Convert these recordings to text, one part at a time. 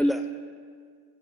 له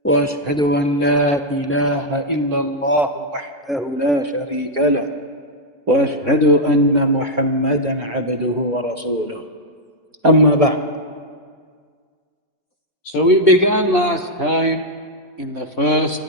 وأشهد أن لا إله إلا الله وحده لا شريك له وأشهد أن محمدا عبده ورسوله أما بعد. So we began last time in the first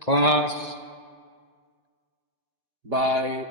class by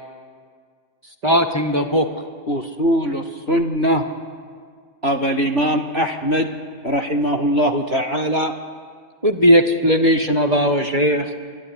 starting the book Uṣūlu Sunnah of Imām Aḥmad rahimahullah ta'ala with the explanation of our Shaykh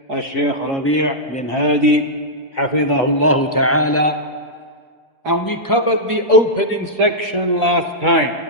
Rabi' bin Hadi hafidhahullah ta'ala, and we covered the opening section last time,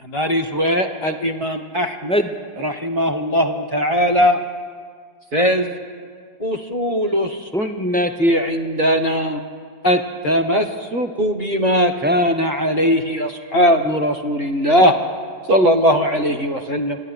and that is where Imām Aḥmad rahimahullah ta'ala says أصول السنة عندنا التمسك بما كان عليه أصحاب رسول الله صلى الله عليه وسلم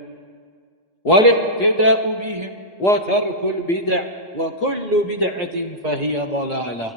والاقتداء بهم وترك البدع وكل بدعة فهي ضلالة.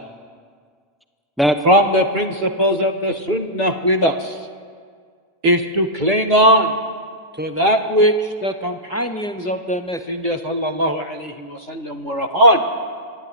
That from the principles of the Sunnah with us is to cling on to that which the companions of the Messenger sallallahu alaihi wasallam were upon,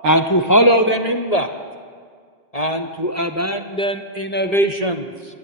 and to follow them in that, and to abandon innovations,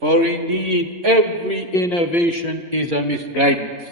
for indeed every innovation is a misguidance.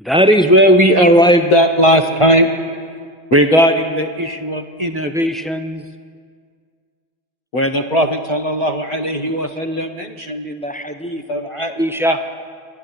That is where we arrived at last time regarding the issue of innovations, where the Prophet ﷺ mentioned in the hadith of Aisha,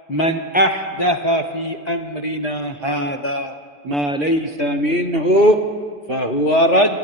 "Man ahdatha fi amrina hadha ma laysa minhu fahuwa rad."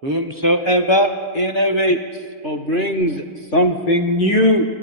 Whomsoever innovates or brings something new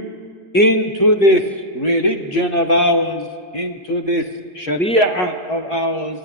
into this religion of ours, into this sharia of ours,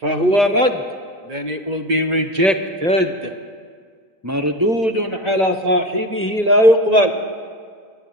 fahuwa rad, then it will be rejected. مردود على صاحبه لا يقبل.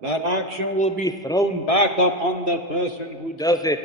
That action will be thrown back upon the person who does it,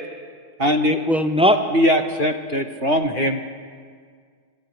and it will not be accepted from him.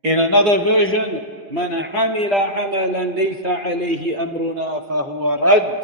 In another version, من عمل عملا ليس عليه أمرنا فهو رد.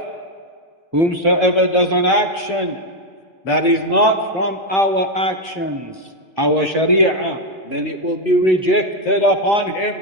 Whomsoever does an action that is not from our actions, our sharia, then it will be rejected upon him,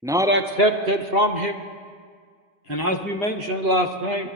not accepted from him. And as we mentioned last time,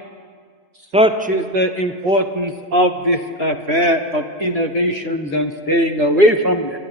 such is the importance of this affair of innovations and staying away from them,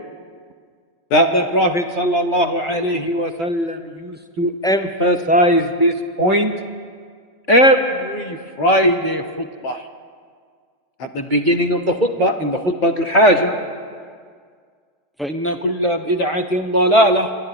that the Prophet ﷺ used to emphasize this point every Friday khutbah. At the beginning of the khutbah, in the khutbah al-Hajah, فَإِنَّ كُلَّ بِدْعَةٍ ضَلَالَةٍ,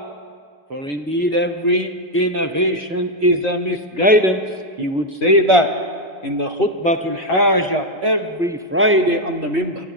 for indeed every innovation is a misguidance. He would say that in the Khutbatul Hajah every Friday on the minbar.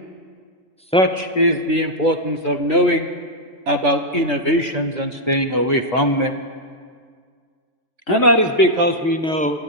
Such is the importance of knowing about innovations and staying away from them. And that is because we know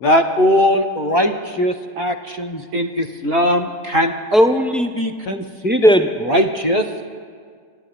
that all righteous actions in Islam can only be considered righteous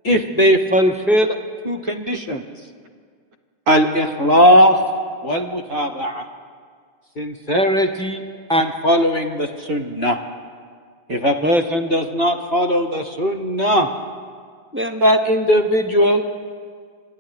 if they fulfill two conditions: al-ikhlas wal-mutaba'a, sincerity and following the Sunnah. If a person does not follow the Sunnah, then that individual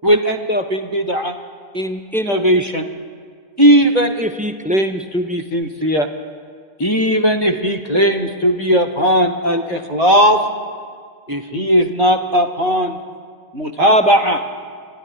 will end up in bid'ah, in innovation, even if he claims to be sincere, even if he claims to be upon al-ikhlas. If he is not upon mutaba'ah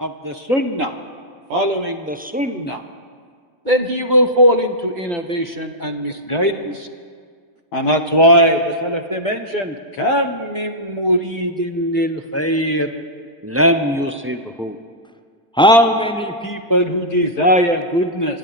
of the Sunnah, following the Sunnah, then he will fall into innovation and misguidance. And that's why the Salaf, they mentioned, كَم مِّن مُرِيدٍ لِلْخَيْرِ لَمْ يُصِبْهُ. How many people who desire goodness,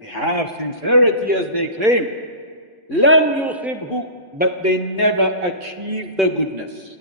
they have sincerity as they claim, لَمْ يُصِبْهُ, but they never achieve the goodness.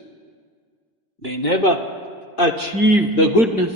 They never achieve the goodness,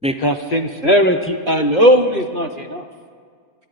because sincerity alone is not enough.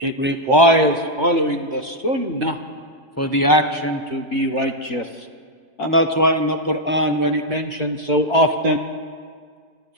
It requires following the Sunnah for the action to be righteous. And that's why in the Quran, when it mentions so often,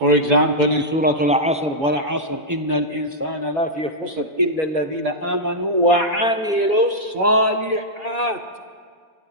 For example, in Surah Al-Asr, وَالْعَصْرِ إِنَّ الْإِنسَانَ لَفِي خُسْرٍ إِلَّا الَّذِينَ آمَنُوا وَعَمِلُوا الصَّالِحَاتِ.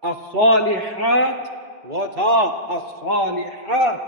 As-Salihat, what are As-Salihat?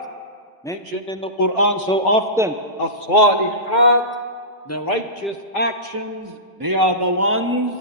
Mentioned in the Quran so often. As-Salihat, the righteous actions, they are the ones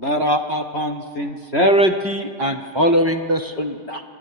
that are upon sincerity and following the Sunnah.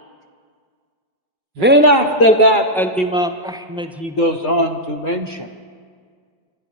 Then after that, Imām Aḥmad, he goes on to mention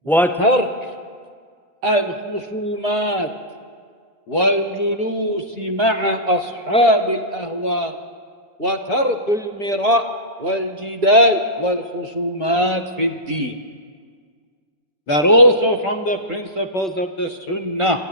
وَتَرْكَ الْخُصُومَاتِ وَالْجُلُوسِ مَعَ أَصْحَابِ الْأَهْوَاءِ وَتَرْكُ الْمِرَاءِ وَالْجِدَالِ وَالْخُصُومَاتِ فِي الدِّينِ. That also from the principles of the Sunnah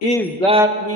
is that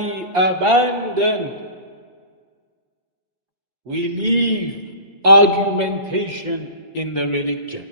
we leave argumentation in the religion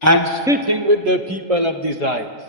and sitting with the people of desires.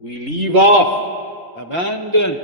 We leave off, abandon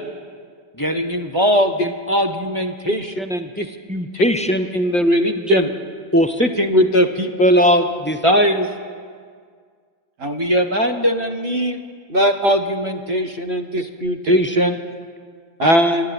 getting involved in argumentation and disputation in the religion or sitting with the people of desires. And we abandon and leave that argumentation and disputation and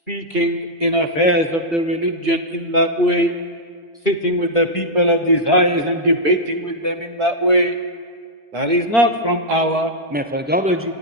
speaking in affairs of the religion in that way, sitting with the people of desires and debating with them in that way. That is not from our methodology.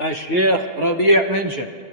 As Shaykh Rabi' mentioned,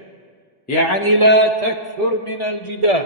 يعني لا تكثر من الجدال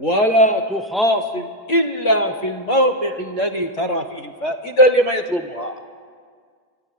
ولا تخاصم إلا في الموضع الذي ترى فيه الفائدة لما يطلبها.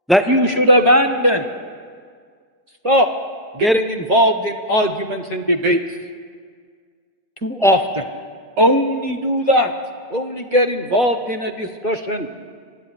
That you should abandon, stop getting involved in arguments and debates too often. Only do that. Only get involved in a discussion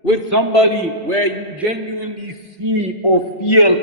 with somebody where you genuinely see or feel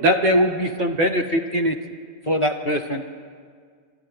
that there will be some benefit in it for that person.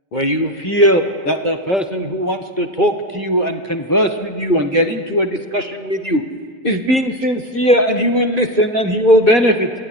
Where you feel that the person who wants to talk to you and converse with you and get into a discussion with you is being sincere and he will listen and he will benefit.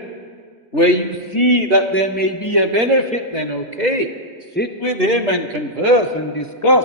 Where you see that there may be a benefit, then okay, sit with him and converse and discuss.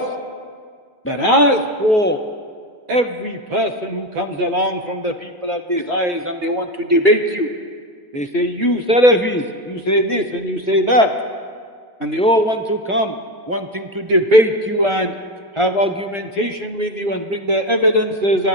But as for every person who comes along from the people of desires and they want to debate you, they say, you Salafis, you say this and you say that. And they all want to come, wanting to debate you and have argumentation with you and bring their evidences.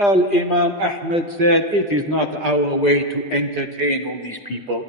And Imām Aḥmad said, it is not our way to entertain all these people.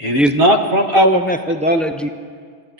It is not from our methodology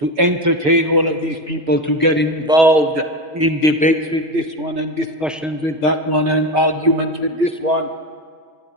to entertain all of these people, to get involved in debates with this one and discussions with that one and arguments with this one.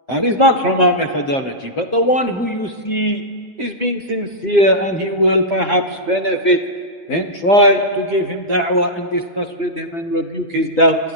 That is not from our methodology. But the one who you see is being sincere and he will perhaps benefit, then try to give him da'wah and discuss with him and rebuke his doubts.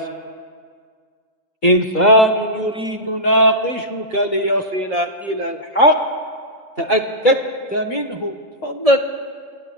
إنسان يريد ناقشك ليصل إلى الحق تأكدت منه تفضل.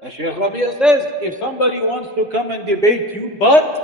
As Shaykh Rabi' says, if somebody wants to come and debate you, but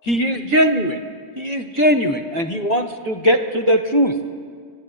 he is genuine and he wants to get to the truth.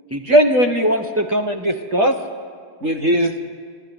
He genuinely wants to come and discuss with his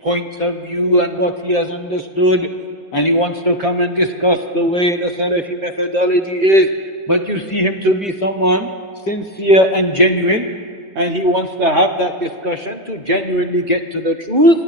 points of view and what he has understood, and he wants to come and discuss the way the Salafi methodology is, but you see him to be someone sincere and genuine, and he wants to have that discussion to genuinely get to the truth,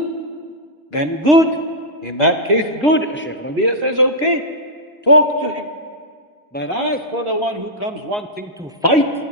then good. In that case, good. Shaykh Rabi' says, okay, talk to him. But as for the one who comes wanting to fight,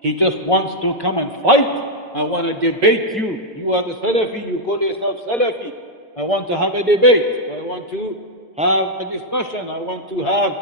he just wants to come and fight. I want to debate you. You are the Salafi, you call yourself Salafi. I want to have a debate. I want to have a discussion. I want to have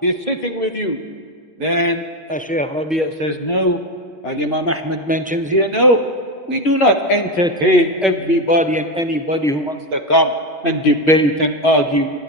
this sitting with you. Then Shaykh Rabi' says, no. Imām Aḥmad mentions here, no. We do not entertain everybody and anybody who wants to come and debate and argue.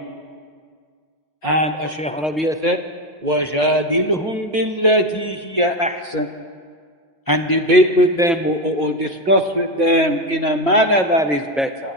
And Shaykh Rabi' said, وَجَادِلْهُمْ بِالَّتِي هِيَ أَحْسَنُ. And debate with them or discuss with them in a manner that is better.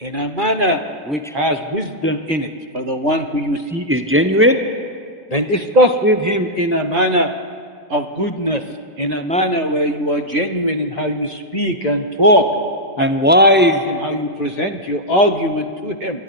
In a manner which has wisdom in it. For the one who you see is genuine, then discuss with him in a manner of goodness, in a manner where you are genuine in how you speak and talk, and wise in how you present your argument to him.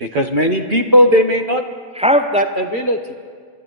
Because many people, they may not have that ability.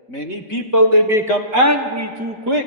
Many people, they become angry too quick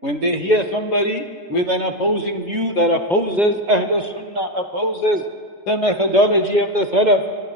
when they hear somebody with an opposing view that opposes Ahl Sunnah, opposes the methodology of the Salaf.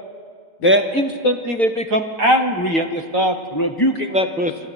Then instantly they become angry and they start rebuking that person.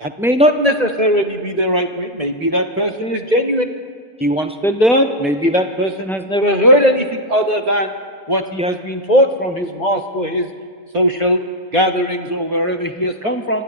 That may not necessarily be the right way. Maybe that person is genuine. He wants to learn. Maybe that person has never heard anything other than what he has been taught from his mosque or his social gatherings or wherever he has come from.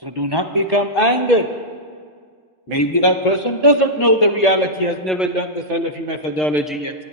So do not become angered. Maybe that person doesn't know the reality, has never done the Salafi methodology yet.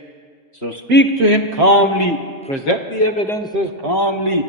So speak to him calmly, present the evidences calmly,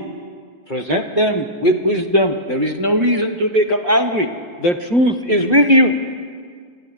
present them with wisdom. There is no reason to become angry. The truth is with you.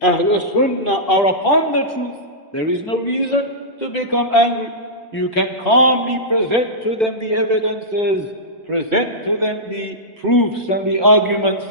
Ahl Sunnah are upon the truth. There is no reason to become angry. You can calmly present to them the evidences, present to them the proofs and the arguments,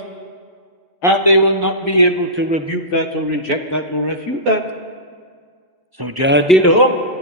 and they will not be able to rebuke that or reject that or refute that. So جادلهم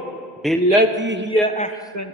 بالتي هي أحسن.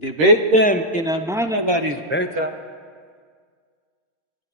Debate them in a manner that is better.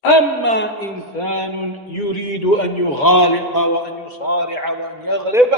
أما إنسان يريد أن يغالط وأن يصارع وأن يغلب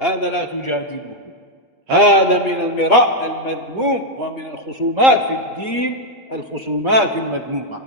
هذا لا تجادله. هذا من المراء المذموم ومن الخصومات في الدين الخصومات المذمومة.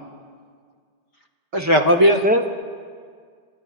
الشيخ ربيع said,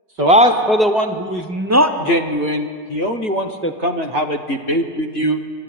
so as for the one who is not genuine, he only wants to come and have a debate with you,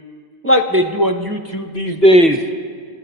like they do on YouTube these days.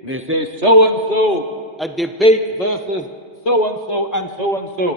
They say so-and-so, a debate versus so-and-so and so-and-so.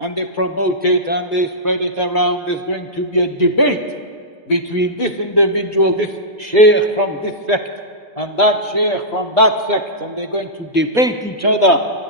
And they promote it and they spread it around. There's going to be a debate between this individual, this sheikh from this sect, and that sheikh from that sect, and they're going to debate each other.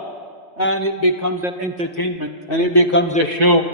And it becomes an entertainment, and it becomes a show.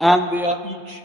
And they are each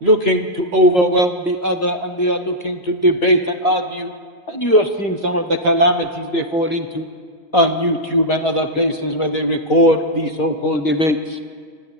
looking to overwhelm the other, and they are looking to debate and argue. And you have seen some of the calamities they fall into on YouTube and other places where they record these so-called debates.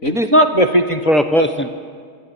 It is not befitting for a person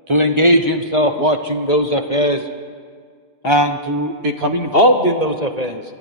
to engage himself watching those affairs and to become involved in those affairs.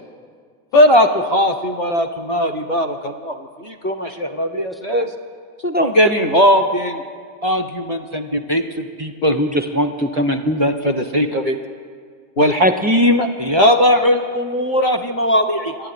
فَلَا تُخَاصِمْ وَلَا تُمَارِ بَارakaLlāhu fīkum, as Shaykh Rabi'a says. So don't get involved in arguments and debates with people who just want to come and do that for the sake of it. وَالْحَكِيمُ يَضَعُ الْأُمُورَ فِي مَوَاضِعِهَا.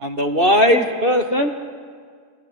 And the wise person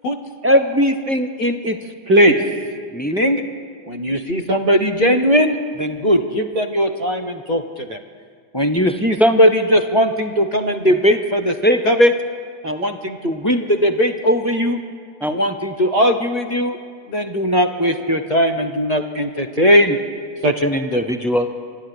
puts everything in its place. Meaning, when you see somebody genuine, then good, give them your time and talk to them. When you see somebody just wanting to come and debate for the sake of it, and wanting to win the debate over you, and wanting to argue with you, then do not waste your time and do not entertain such an individual.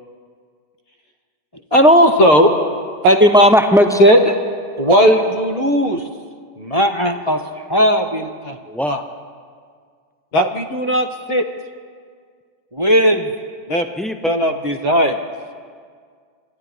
And also, Imām Aḥmad said, وَالْجُلُوسُ مَعَ أَصْحَابِ الْأَهْوَاءِ. That we do not sit with the people of desires.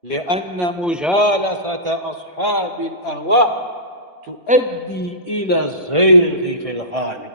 لأن مجالسة أصحاب الأهواء تؤدي إلى الزيغ في الغالب.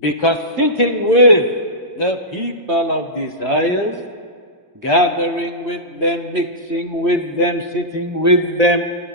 Because sitting with the people of desires, gathering with them, mixing with them, sitting with them,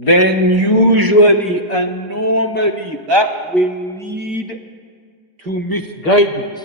then usually and normally that will lead to misguidance.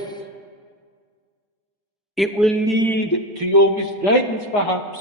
It will lead to your misguidance perhaps,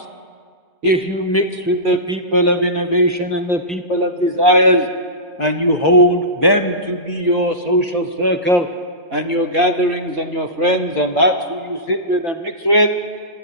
if you mix with the people of innovation and the people of desires, and you hold them to be your social circle and your gatherings and your friends, and that's who you sit with and mix with,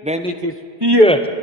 then it is feared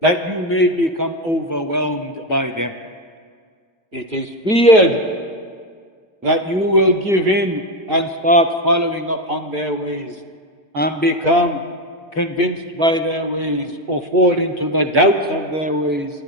that you may become overwhelmed by them. It is feared that you will give in and start following upon their ways and become convinced by their ways or fall into the doubts of their ways.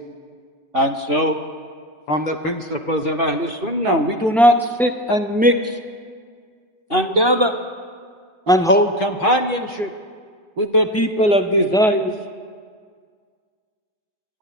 And so, from the principles of Ahl Sunnah, we do not sit and mix and gather and hold companionship with the people of desires.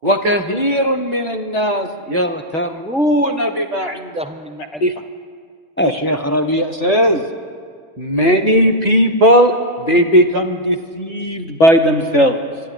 وَكَثِيرٌ مِّنَ النَّاسِ يَغْتَرُّونَ بِمَا عِنْدَهُم مِّن مَعْرِفَةٍ. As Shaykh Rabi'a says, many people, they become deceived by themselves.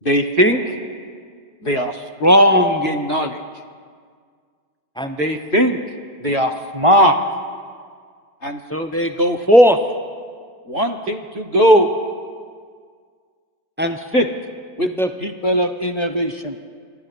They think they are strong in knowledge, and they think they are smart, and so they go forth wanting to go and sit with the people of innovation,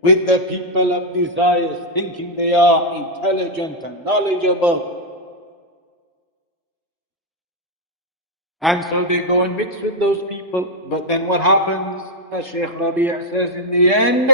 with the people of desires, thinking they are intelligent and knowledgeable. And so they go and mix with those people. But then what happens? As Shaykh Rabi' says in the end,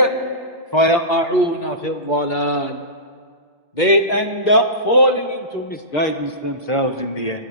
فَيَقَعُونَ فِي الضَّلَالِ. They end up falling into misguidance themselves in the end.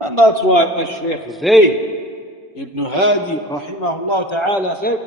And that's why Shaykh Zayd ibn Hadi rahimahullah ta'ala said,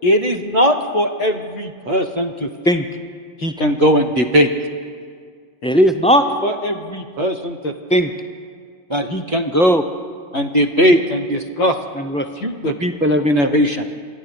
it is not for every person to think he can go and debate. It is not for every person to think that he can go and debate and discuss and refute the people of innovation.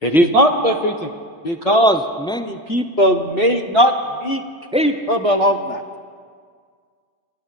It is not befitting, because many people may not be capable of that.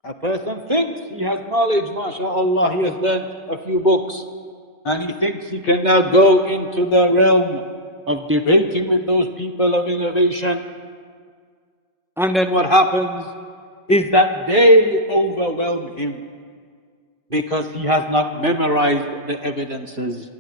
A person thinks he has knowledge, mashallah, he has learned a few books, and he thinks he can now go into the realm of debating with those people of innovation. And then what happens is that they overwhelm him, because he has not memorized the evidences.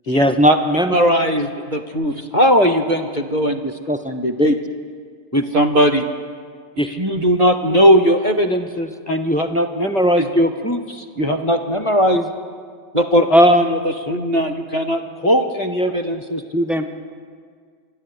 He has not memorized the proofs. How are you going to go and discuss and debate with somebody if you do not know your evidences and you have not memorized your proofs? You have not memorized the Quran or the Sunnah. You cannot quote any evidences to them.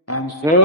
And so,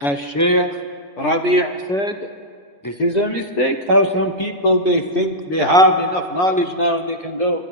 as Shaykh Rabi' said, this is a mistake. How some people, they think they have enough knowledge now and they can go.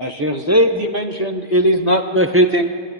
As Shaykh Zayd, he mentioned, it is not befitting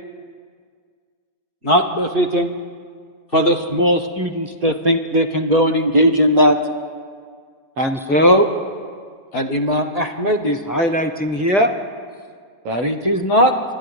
for the small students to think they can go and engage in that. And so, Imām Aḥmad is highlighting here that it is not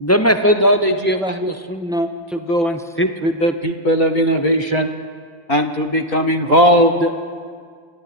the methodology of Ahlul Sunnah to go and sit with the people of innovation and to become involved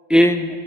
in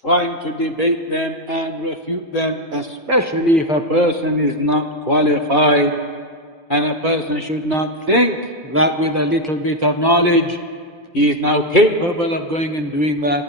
trying to debate them and refute them, especially if a person is not qualified, and a person should not think that with a little bit of knowledge he is now capable of going and doing that.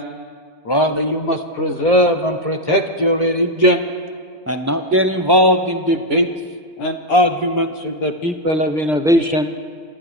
Rather, you must preserve and protect your religion and not get involved in debates and arguments with the people of innovation.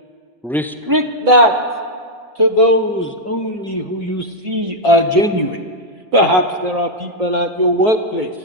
Restrict that to those only who you see are genuine. Perhaps there are people at your workplace.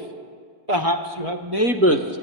Perhaps you have neighbors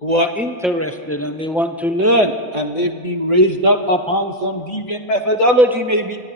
who are interested and they want to learn, and they've been raised up upon some deviant methodology maybe.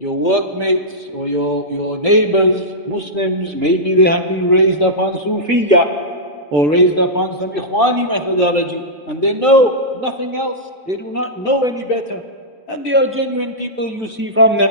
Your workmates or your neighbors, Muslims, maybe they have been raised upon Sufiya or raised upon some Ikhwani methodology, and they know nothing else. They do not know any better. And they are genuine people, you see from them.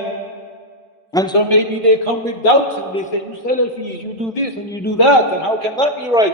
And so maybe they come with doubts and they say, you Salafis, you do this and you do that, and how can that be right?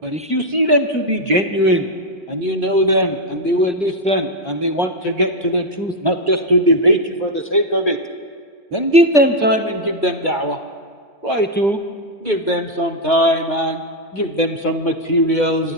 But if you see them to be genuine, and you know them, and they will listen, and they want to get to the truth, not just to debate you for the sake of it, then give them time and give them da'wah. Try to give them some time and give them some materials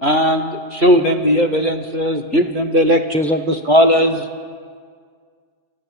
and show them the evidences, give them the lectures of the scholars.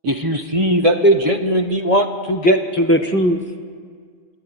If you see that they genuinely want to get to the truth.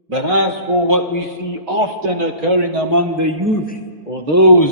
But as for what we see often occurring among the youth, or those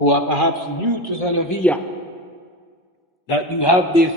who are perhaps new to Salafiyah, that you have this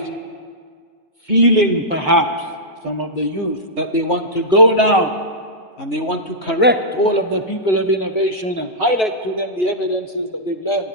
feeling, perhaps, some of the youth, that they want to go now and they want to correct all of the people of innovation and highlight to them the evidences that they've learned.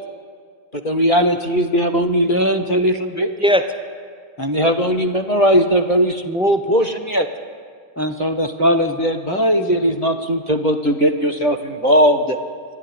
But the reality is they have only learned a little bit yet, and they have only memorized a very small portion yet. And so the scholars, they advise it is not suitable to get yourself involved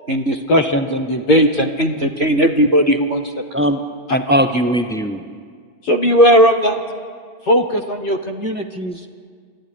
in discussions and debates and entertain everybody who wants to come and argue with you. So beware of that. Focus on your communities.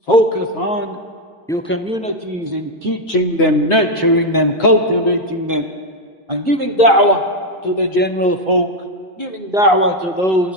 Focus on your communities in teaching them, nurturing them, cultivating them, and giving da'wah to the general folk, giving da'wah to those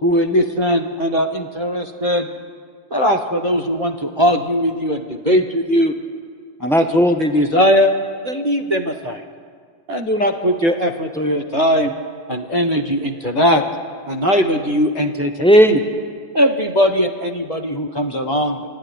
who will listen and are interested. But as for those who want to argue with you and debate with you, and that's all they desire, then leave them aside. And do not put your effort or your time and energy into that, and neither do you entertain everybody and anybody who comes along.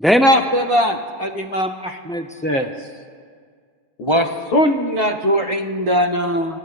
Then after that, Imam Aḥmad says, وَالسُّنَّةُ عِنْدَنَا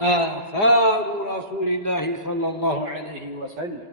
آثَارُ رَسُولِ اللَّهِ صَلَّى اللَّهُ عَلَيْهِ وَسَلَّمَ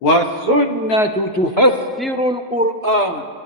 وَالسُّنَّةُ تُفَسِّرُ الْقُرْآنَ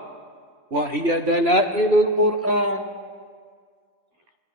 وهي دلائل القرآن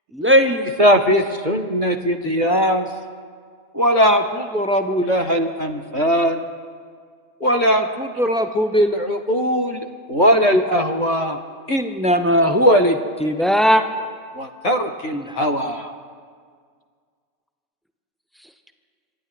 ليس في السنة قياس ولا تضرب لها الأمثال ولا تدرك بالعقول ولا الأهواء إنما هو الاتباع وترك الهوى.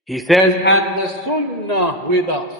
He says, and the Sunnah with us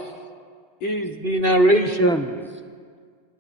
is the narrations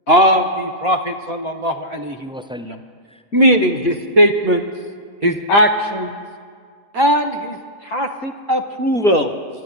of the Prophet sallallahu alaihi wasallam, meaning his statements, his actions, and his tacit approvals.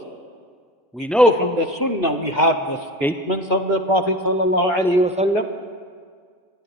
We know from the Sunnah we have the statements of the Prophet sallallahu alaihi wasallam,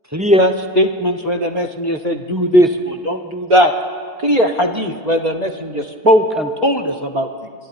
clear statements where the Messenger said, do this or don't do that. Clear hadith where the Messenger spoke and told us about things.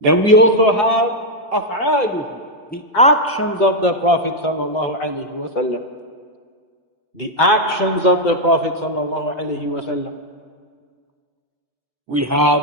Then we also have أفعاله, the actions of the Prophet sallallahu alaihi wasallam. The actions of the Prophet sallallahu alaihi wasallam. We have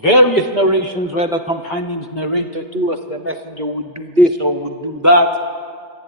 various narrations where the companions narrated to us the Messenger would do this or would do that.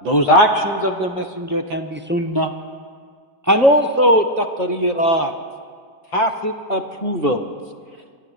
Those actions of the Messenger can be sunnah. And also taqreerat, tacit approvals.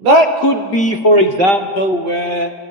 That could be, for example, where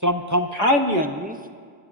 some companions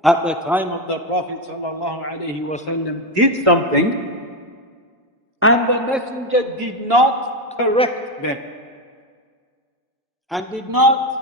at the time of the Prophet ﷺ did something and the Messenger did not correct them and did not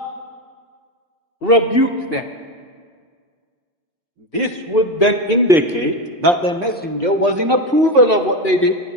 rebuke them. This would then indicate that the Messenger was in approval of what they did.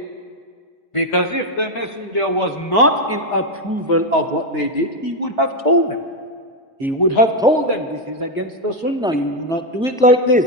Because if the Messenger was not in approval of what they did, he would have told them. He would have told them, this is against the Sunnah, you do not do it like this.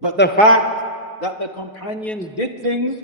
But the fact that the companions did things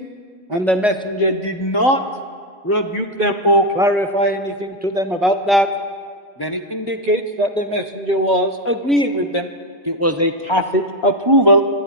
and the Messenger did not rebuke them or clarify anything to them about that, then it indicates that the Messenger was agreeing with them. It was a tacit approval.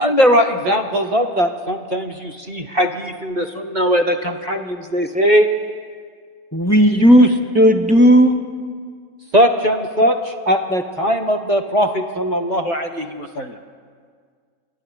And there are examples of that. Sometimes you see hadith in the Sunnah where the companions, they say, we used to do such and such at the time of the Prophet sallallahu alaihi wasallam.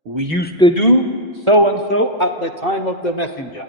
We used to do so and so at the time of the Messenger.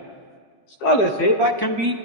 Scholars say that can be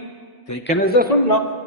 taken as a Sunnah.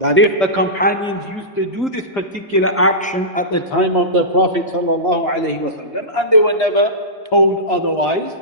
That if the companions used to do this particular action at the time of the Prophet sallallahu alaihi wasallam and they were never told otherwise,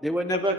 they were never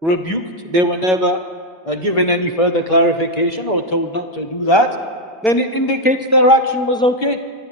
rebuked, they were never given any further clarification or told not to do that, then it indicates their action was okay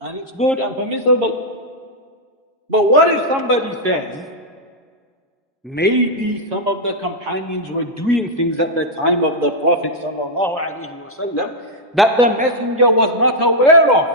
and it's good and permissible. But what if somebody says, maybe some of the companions were doing things at the time of the Prophet ﷺ that the Messenger was not aware of?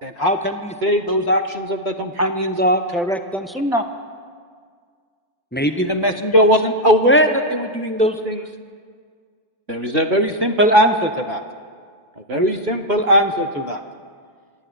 Then how can we say those actions of the companions are correct and sunnah? Maybe the Messenger wasn't aware that they were doing those things. There is a very simple answer to that. A very simple answer to that.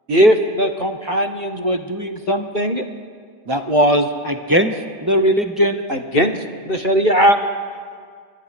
If the companions were doing something that was against the religion, against the Sharia,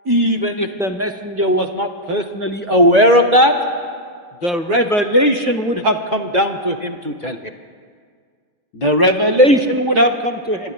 even if the Messenger was not personally aware of that, the revelation would have come down to him to tell him. The revelation would have come to him,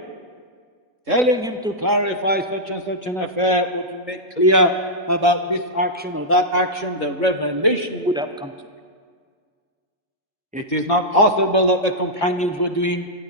telling him to clarify such and such an affair or to make clear about this action or that action. The revelation would have come to him. It is not possible that the companions were doing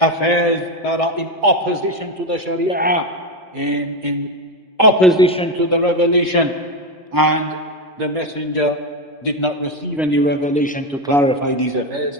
affairs that are in opposition to the Sharia, in opposition to the revelation, and the Messenger did not receive any revelation to clarify these affairs.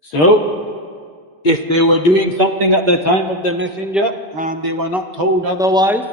So, if they were doing something at the time of the Messenger and they were not told otherwise,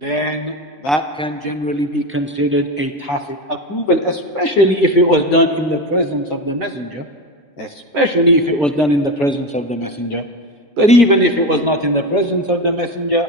then that can generally be considered a tacit approval, especially if it was done in the presence of the messenger. Especially if it was done in the presence of the messenger. But even if it was not in the presence of the messenger,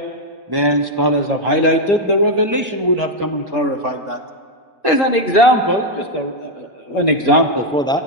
then scholars have highlighted the revelation would have come and clarified that. As an example, just an example for that,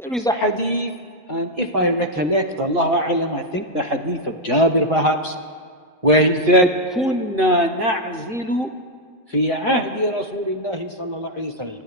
there is a hadith, and if I recollect, Allahu A'lam, I think the hadith of Jabir perhaps, where he said, كُنَّا نَعْزِلُ فِي عَهْدِ رَسُولِ اللَّهِ صَلَّى اللَّهُ عَلَيْهِ وسلم.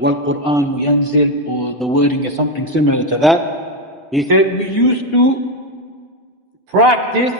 وَالْقُرْآنُ يَنزِلُ, or the wording is something similar to that. He said, we used to practice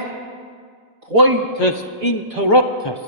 coitus interruptus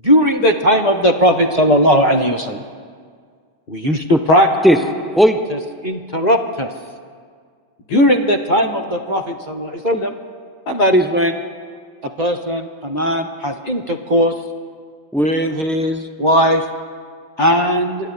during the time of the Prophet sallallahu alaihi wasallam. We used to practice coitus interruptus during the time of the Prophet sallallahu alaihi wasallam, and that is when a person, a man, has intercourse with his wife and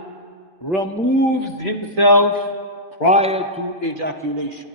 removes himself prior to ejaculation,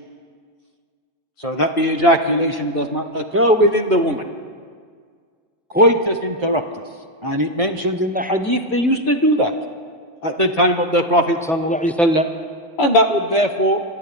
so that the ejaculation does not occur within the woman. Coitus interruptus. And it mentions in the hadith they used to do that at the time of the Prophet ﷺ, and that would therefore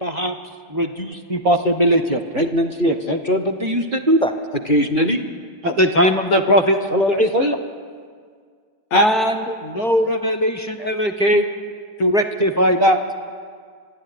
perhaps reduce the possibility of pregnancy, etc. But they used to do that occasionally at the time of the Prophet ﷺ. And no revelation ever came to rectify that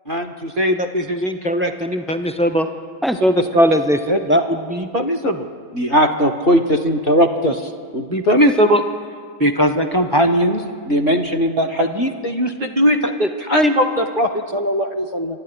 and to say that this is incorrect and impermissible. And so the scholars, they said that would be permissible. The act of coitus interruptus would be permissible because the companions, they mention in that hadith, they used to do it at the time of the Prophet ﷺ,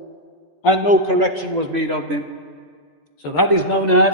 and no correction was made of them. So that is known as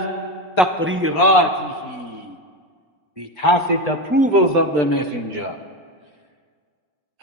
taqriratihi, the tacit approvals of the messenger.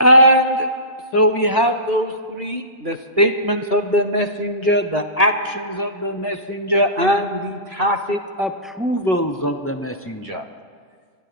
And so we have those three, the statements of the messenger, the actions of the messenger, and the tacit approvals of the messenger.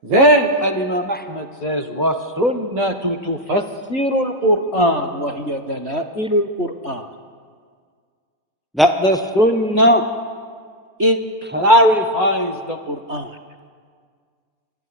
Then Imām Aḥmad says, وَالسُّنَّةُ تُفَسِّرُ الْقُرْآنِ وَهِيَ دَلَائِلُ الْقُرْآنِ. That the Sunnah, it clarifies the Qur'an,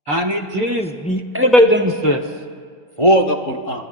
and it is the evidences for the Qur'an.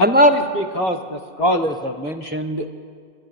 And that is because the scholars have mentioned,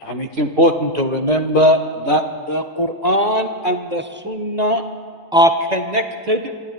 and it's important to remember, that the Qur'an and the Sunnah are connected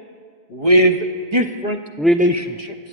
with different relationships.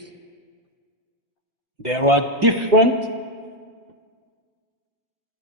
There are different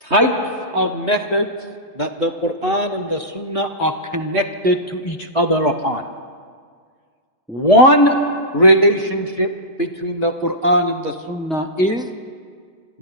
types of methods that the Qur'an and the Sunnah are connected to each other upon. One relationship between the Qur'an and the Sunnah is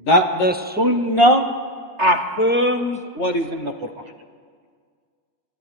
that the Sunnah affirms what is in the Qur'an.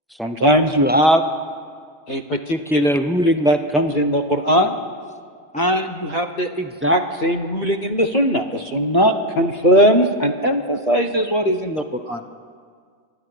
Sometimes you have a particular ruling that comes in the Qur'an, and you have the exact same ruling in the Sunnah. The Sunnah confirms and emphasizes what is in the Qur'an.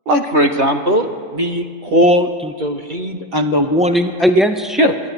Like, for example, the call to Tawheed and the warning against shirk.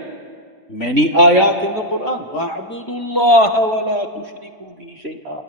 Many ayat in the Qur'an. وَاعْبُدُوا اللَّهَ وَلَا تُشْرِكُوا بِهِ شَيْئًا.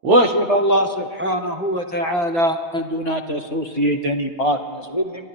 Worship Allah subhanahu wa ta'ala and do not associate any partners with Him.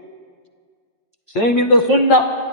Same in the Sunnah.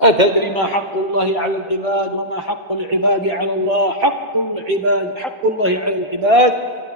أتدري ما حق الله على العباد وما حق العباد على الله. حق الله على العباد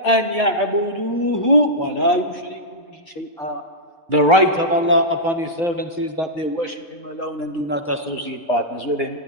أن يعبدوه ولا يشركوا به شيئا. The right of Allah upon His servants is that they worship Him alone and do not associate partners with Him.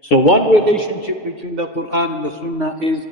So one relationship between the Qur'an and the Sunnah is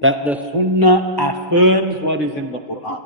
that the Sunnah affirms what is in the Qur'an.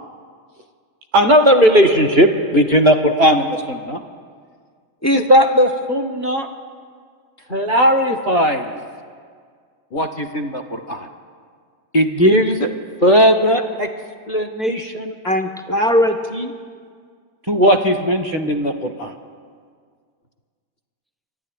Another relationship between the Qur'an and the Sunnah is that the Sunnah clarifies what is in the Qur'an. It gives further explanation and clarity to what is mentioned in the Qur'an.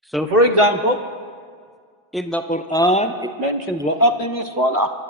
So, for example, in the Qur'an, it mentions وَأَقِمِ الصَّلَاةِ.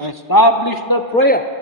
Establish the prayer.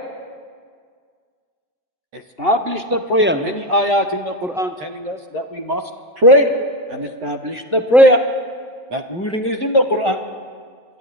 Establish the prayer. Many ayat in the Qur'an telling us that we must pray and establish the prayer. That ruling is in the Qur'an.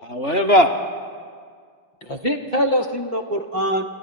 However, does it tell us in the Qur'an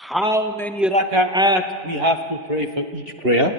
how many raka'at we have to pray for each prayer?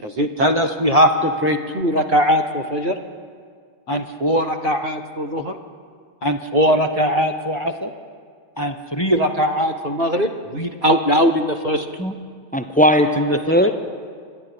Does it tell us we have to pray 2 raka'at for Fajr, and 4 raka'at for Dhuhr, and 4 raka'at for Asr, and 3 raka'at for Maghrib? Read out loud in the first 2 and quiet in the third.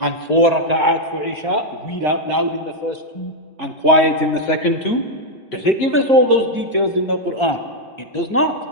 And 4 raka'at for Isha, read out loud in the first 2 and quiet in the second 2. Does it give us all those details in the Quran? It does not.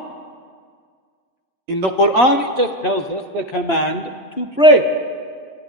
In the Quran, it just tells us the command to pray.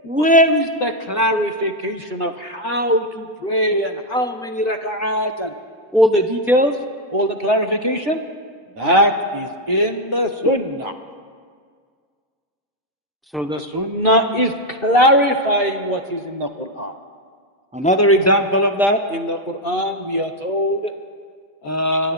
Where is the clarification of how to pray and how many raka'at and all the details, all the clarification? That is in the Sunnah. So the Sunnah is clarifying what is in the Quran. Another example of that, in the Quran we are told,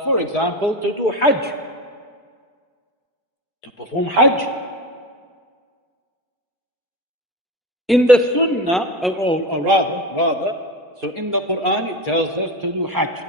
for example, to do Hajj, to perform Hajj. In the Sunnah, or rather, so in the Quran it tells us to do Hajj.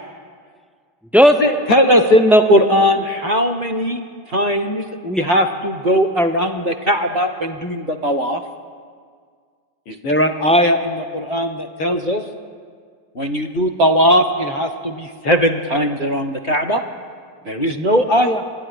Does it tell us in the Quran how many times we have to go around the Kaaba when doing the Tawaf? Is there an ayah in the Quran that tells us when you do Tawaf it has to be 7 times around the Kaaba? There is no ayah.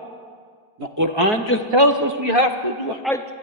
The Quran just tells us we have to do Hajj.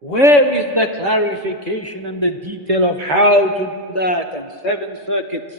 Where is the clarification and the detail of how to do that, and 7 circuits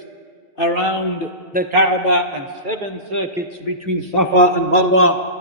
around the Kaaba and 7 circuits between Safa and Marwa?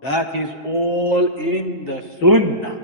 That is all in the Sunnah.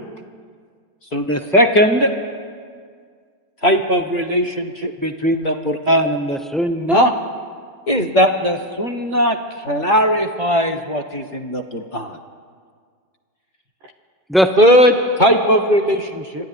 So the second type of relationship between the Quran and the Sunnah is that the Sunnah clarifies what is in the Quran. The third type of relationship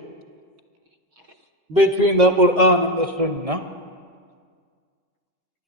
between the Quran and the Sunnah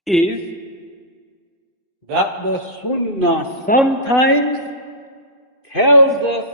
is that the Sunnah sometimes tells us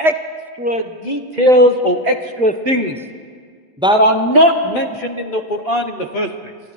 extra details or extra things that are not mentioned in the Quran in the first place.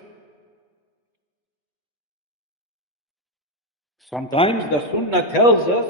Sometimes the Sunnah tells us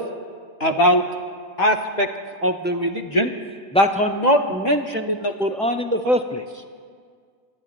about aspects of the religion that are not mentioned in the Quran in the first place.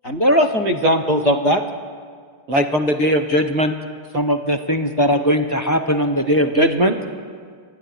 And there are some examples of that, like on the Day of Judgment, some of the things that are going to happen on the Day of Judgment.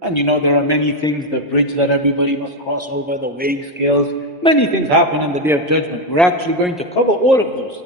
And you know, there are many things, the bridge that everybody must cross over, the weighing scales, many things happen on the Day of Judgment. We're actually going to cover all of those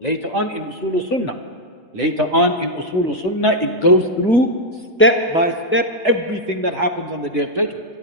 later on in Uṣūlu Sunnah. Later on in Uṣūlu Sunnah, it goes through step by step everything that happens on the Day of Judgment.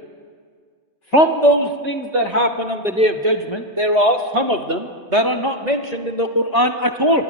From those things that happen on the Day of Judgment, there are some of them that are not mentioned in the Quran at all.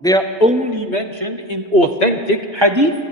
They are only mentioned in authentic hadith.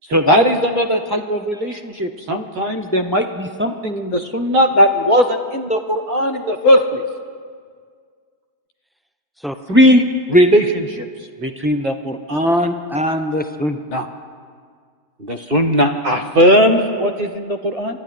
So that is another type of relationship. Sometimes there might be something in the Sunnah that wasn't in the Quran in the first place. So 3 relationships between the Quran and the Sunnah. The Sunnah affirms what is in the Quran.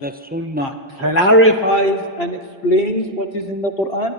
The Sunnah clarifies and explains what is in the Quran.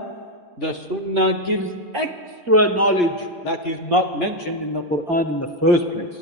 The Sunnah gives extra knowledge that is not mentioned in the Quran in the first place.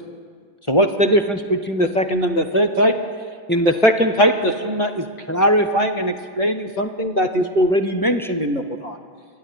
So what's the difference between the second and the third type? In the second type, the Sunnah is clarifying and explaining something that is already mentioned in the Quran.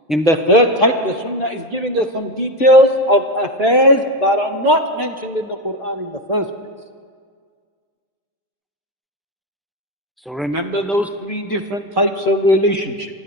In the third type, the Sunnah is giving us some details of affairs that are not mentioned in the Quran in the first place. So remember those 3 different types of relationship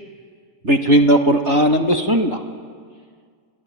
between the Quran and the Sunnah.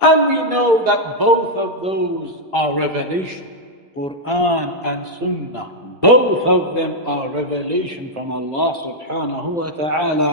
And we know that both of those are revelation. Quran and Sunnah, both of them are revelation from Allah subhanahu wa ta'ala.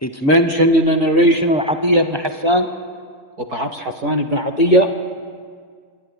It's mentioned in a narration of Atiyya ibn Hassan, or perhaps Hassan ibn Atiyya.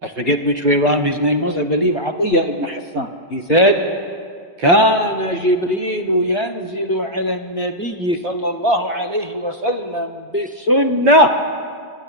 I forget which way around his name was, I believe Atiyya ibn Hassan. He said, كان جبريل ينزل على النبي صلى الله عليه وسلم بالسنة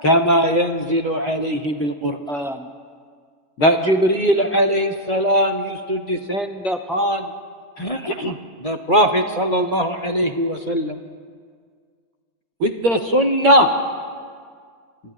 كما ينزل عليه بالقرآن. That Jibreel alayhi salam used to descend upon the Prophet sallallahu alayhi wasallam with the Sunnah,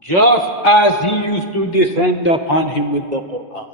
just as he used to descend upon him with the Quran.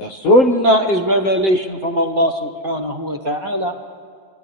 The Sunnah is revelation from Allah subhanahu wa ta'ala,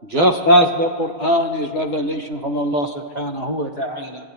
just as the Quran is revelation from Allah subhanahu wa ta'ala.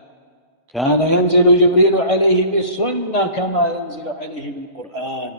كان ينزل جبريل عليه بالسنة كما ينزل عليه بالقرآن.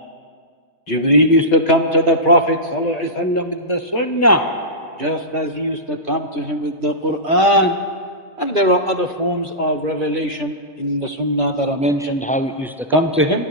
Jibreel used to come to the Prophet ﷺ with the Sunnah, just as he used to come to him with the Quran. And there are other forms of revelation in the Sunnah that are mentioned, how it used to come to him.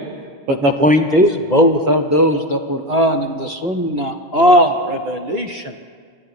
But the point is, both of those, the Quran and the Sunnah, are revelation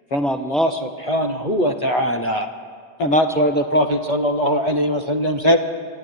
from Allah subhanahu wa ta'ala. And that's why the Prophet ﷺ said,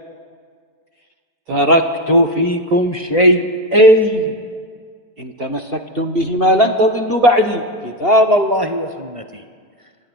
تَرَكْتُ فِيكُمْ شَيْئَيْنِ إِن تَمَسَّكْتُمْ بِهِمَا لَن تَضِلُّوا بَعْدِي كِتَابَ اللَّهِ وَسُنَّتِي.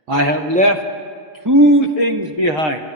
I have left two things behind.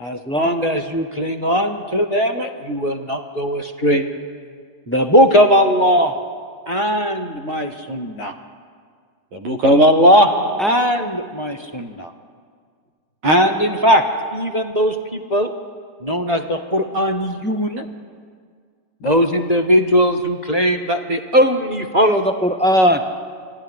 As long as you cling on to them, you will not go astray. The Book of Allah and my Sunnah. The Book of Allah and my Sunnah. And in fact, even those people known as the Qur'aniyun, those individuals who claim that they only follow the Qur'an,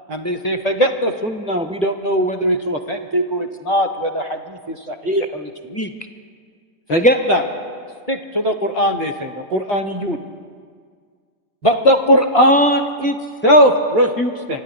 and they say, forget the Sunnah, we don't know whether it's authentic or it's not, whether hadith is sahih or it's weak. Forget that. Stick to the Qur'an, they say, the Qur'aniyun. But the Qur'an itself refutes them.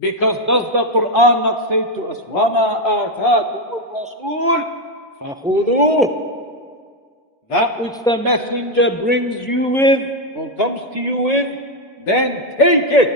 Because does the Qur'an not say to us, وَمَا آتَاكُمُ الرَّسُولُ فَخُذُوهُ? That which the messenger brings you with, or comes to you with, then take it.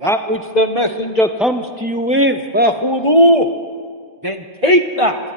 That which the messenger comes to you with, فَخُذُوهُ, then take that.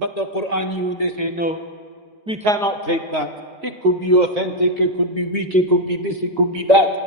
But the Qur'an, they say, no, we cannot take that. It could be authentic, it could be weak, it could be this, it could be that.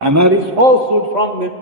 And that is falsehood from them.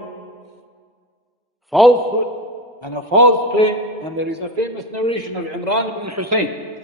Falsehood and a false claim. And there is a famous narration of Imran ibn Husayn.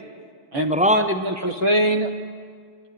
Imran ibn Husayn,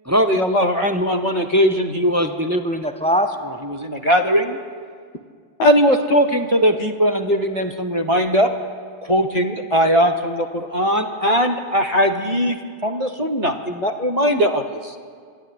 radiyallahu anhu, on one occasion he was delivering a class, or he was in a gathering, and he was talking to the people and giving them some reminder, quoting ayat from the Quran and a hadith from the Sunnah in that reminder of his.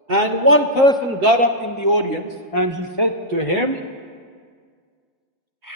And one person got up in the audience and he said to him,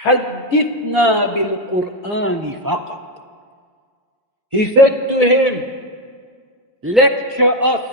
حَدِّثْنَا بِالْقُرْآنِ فَقَطْ. He said to him, lecture us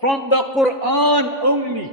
from the Quran only.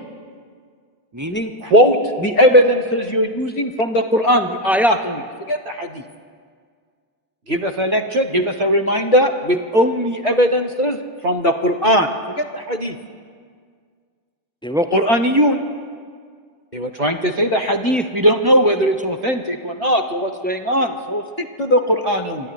Meaning, quote the evidences you're using from the Quran, the ayat only. Forget the hadith. Give us a lecture, give us a reminder with only evidences from the Quran. Forget the hadith. They were Qur'aniyun. They were trying to say the hadith, we don't know whether it's authentic or not, or what's going on, so stick to the Qur'an only.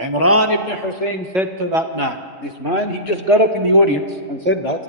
Imran ibn Husayn said to that man, this man, he just got up in the audience and said that.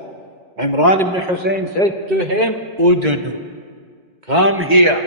Imran ibn Husayn said to him, Udunu, come here.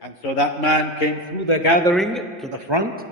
And so that man came through the gathering to the front,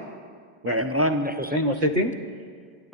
where Imran ibn Husayn was sitting.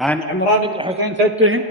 And Imran ibn Husayn said to him,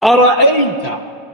أرأيت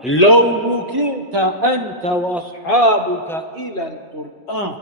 لو وكلت أنت وأصحابك إلى القرآن.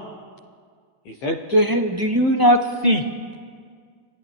He said to him, do you not see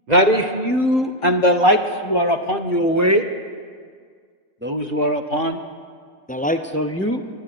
that if you and the likes who are upon your way, those who are upon the likes of you,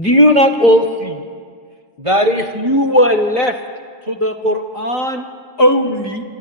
do you not all see that if you were left to the Quran only,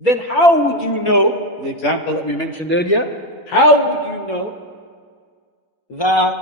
then how would you know, the example that we mentioned earlier, how would you know that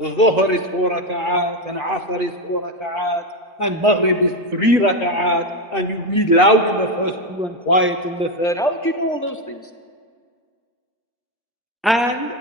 Dhuhr is 4 raka'at, and Asr is 4 raka'at, and Maghrib is 3 raka'at, and you read loud in the first two and quiet in the third? How would you know all those things? And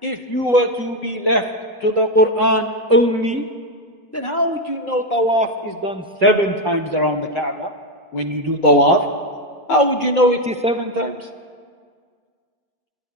if you were to be left to the Quran only, then how would you know tawaf is done 7 times around the Kaaba when you do tawaf? How would you know it is 7 times?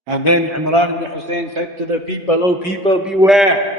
And then Imran ibn Husayn said to the people, oh people, beware.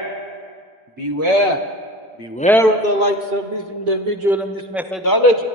Beware. Beware of the likes of this individual and this methodology.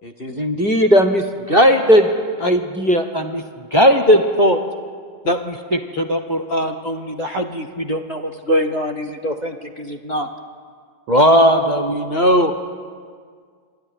It is indeed a misguided idea, a misguided thought that we stick to the Quran only. The hadith, we don't know what's going on. Is it authentic? Is it not? Rather, we know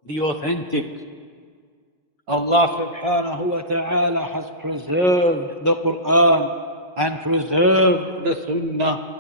the authentic Allah subhanahu wa ta'ala has preserved the Quran and preserved the Sunnah.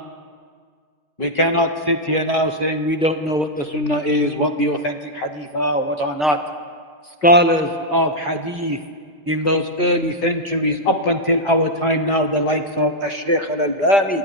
We cannot sit here now saying we don't know what the Sunnah is, what the authentic hadith are, what are not. Scholars of hadith in those early centuries, up until our time now, the likes of Shaykh al-Albani,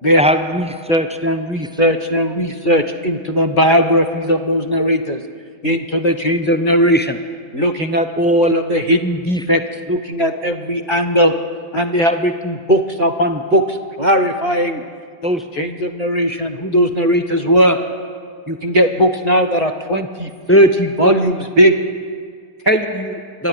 they have researched and researched and researched into the biographies of those narrators, into the chains of narration, looking at all of the hidden defects, looking at every angle, and they have written books upon books clarifying those chains of narration, who those narrators were. You can get books now that are 20, 30 volumes big, telling you the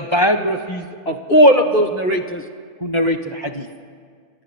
biographies of all of those narrators who narrated hadith.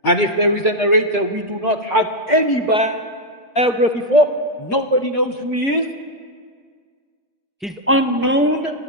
And if there is a narrator we do not have any biography for, nobody knows who he is, he's unknown,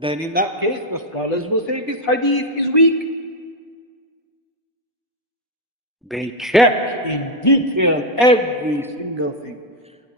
then in that case the scholars will say this hadith is weak. They check in detail every single thing.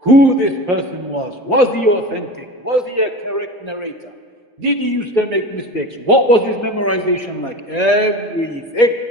Who this person was he authentic? Was he a correct narrator? Did he used to make mistakes? What was his memorization like? Everything.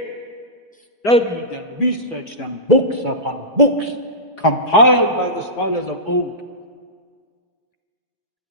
Studied and researched and books upon books compiled by the scholars of old.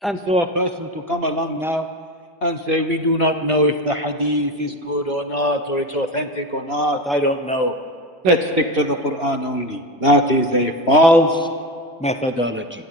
And so a person to come along now and say, we do not know if the hadith is good or not, or it's authentic or not, I don't know. Let's stick to the Quran only. That is a false methodology.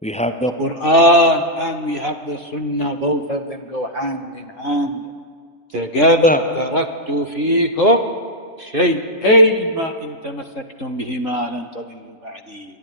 We have the Quran and we have the Sunnah, both of them go hand in hand together. تَرَكْتُ فِيكُمْ شَيْئَيْنِ مَا إِن تَمَسَّكْتُمْ بِهِمَا لَن تَضِلُّوا بَعْدِي.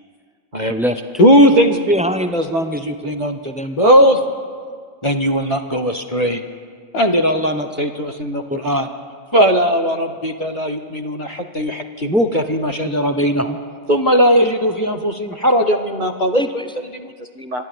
I have left two things behind. As long as you cling on to them both, then you will not go astray. And did Allah not say to us in the Quran, فَلَا وَرَبِّكَ لَا يُؤْمِنُونَ حَتَّى يُحَكِّمُوكَ فِيمَا شَجَرَ بَيْنَهُمْ ثُمَّ لَا يَجِدُوا فِي أَنفُسِهِمْ حَرَجًا مِمَّا قَضَيْتَ وَيُسَلِّمُوا تَسْلِيمًا.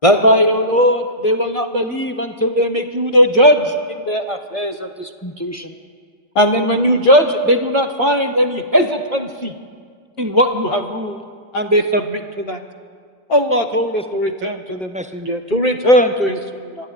That by your Lord, they will not believe until they make you the judge in their affairs of disputation. And then when you judge, they do not find any hesitancy in what you have ruled, and they submit to that. Allah told us to return to the Messenger, to return to His Sunnah.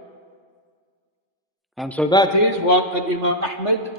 And so that is what Imām Aḥmad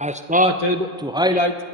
has started to highlight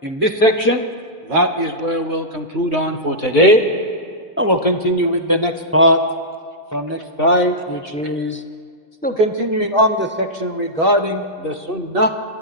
in this section. That is where we'll conclude on for today. And we'll continue with the next part from next time, which is still continuing on the section regarding the Sunnah,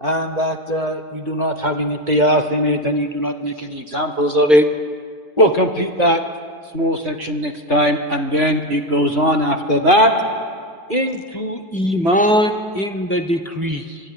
and that you do not have any qiyas in it and you do not make any examples of it. We'll complete that small section next time, and then it goes on after that into Imām in the decrees.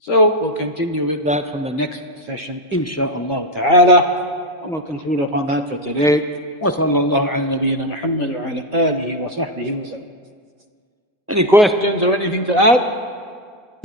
So we'll continue with that from the next session, insha'Allah ta'ala. And we'll conclude upon that for today. وصلى الله على نبينا محمد وعلى آله وصحبه وسلم. Any questions or anything to add?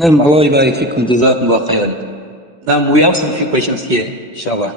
Allah يبارك فيكم جزاكم الله خيرا. We have some few questions here, inshallah.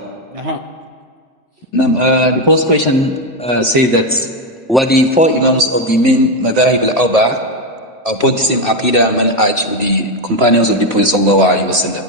The first question says that were the four Imams of the main Madhahib al-Arba'a upon the same Aqidah and Manhaj with the companions of the Prophet sallallahu alaihi wasallam?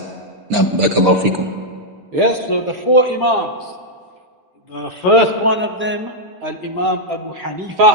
BārakaLlāhu fīkum. Yes, so the four Imams. The first one of them, Al-Imam Abu Hanifa.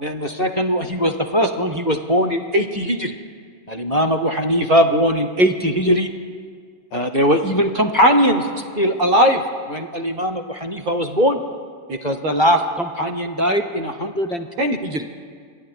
Then the second one, he was the first one, he was born in 80 Hijri. Al-Imam Abu Hanifa, born in 80 Hijri. There were even companions still alive when Al-Imam Abu Hanifa was born, because the last companion died in 110 Hijri.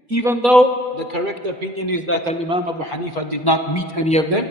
Even though the correct opinion is that Al-Imam Abu Hanifa did not meet any of them,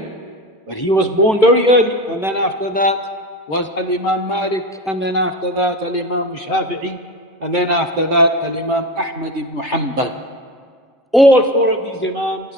but he was born very early, and then after that was Al-Imam Malik, and then after that Al-Imam Shafi'i, and then after that Al-Imam Aḥmad ibn Hanbal. All four of these Imams,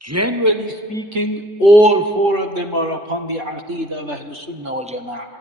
generally speaking, all four of them are upon the Aqeedah of Ahl Sunnah wal Jama'ah.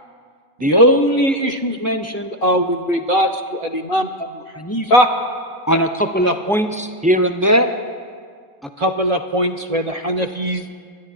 The only issues mentioned are with regards to Al-Imam Abu Hanifa on a couple of points here and there, a couple of points where the Hanafis,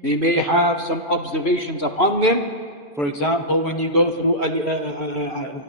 they may have some observations upon them. For example, when you go through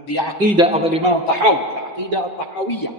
the Aqeedah of Imam Tahawi, the Aqeedah al-Tahawiyah,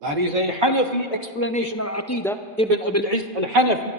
that is a Hanafi explanation of Aqeedah, Ibn Abil Izz al-Hanafi,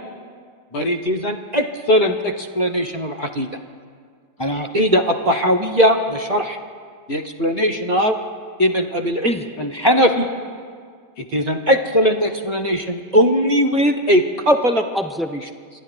but it is an excellent explanation of Aqeedah. Al-Aqeedah al-Tahawiyah, the Sharh, the explanation of Ibn Abil Izz al-Hanafi, It is an excellent explanation, only with a couple of observations.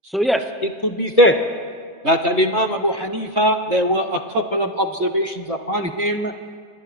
So yes, it could be said that Imām Abu Hanifa, there were a couple of observations upon him,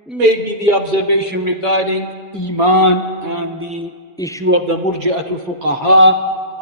maybe the observation regarding Iman and the issue of the Murji'atul Fuqaha,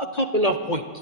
a couple of points.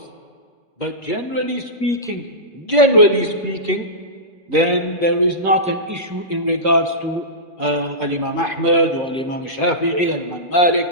But generally speaking, then there is not an issue in regards to Imām Aḥmad or Imām Shafi'i, Imām Malik,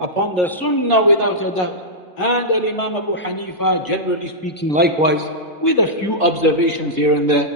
upon the Sunnah without a doubt. And Imām Abu Hanifa, generally speaking, likewise, with a few observations here and there.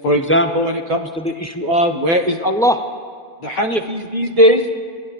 For example, when it comes to the issue of where is Allah, the Hanafis these days,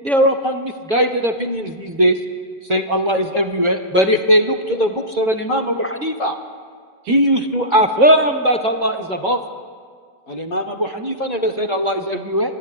they are upon misguided opinions these days, saying Allah is everywhere. But if they look to the books of Imām Abu Hanifa, he used to affirm that Allah is above. Imām Abu Hanifa never said Allah is everywhere.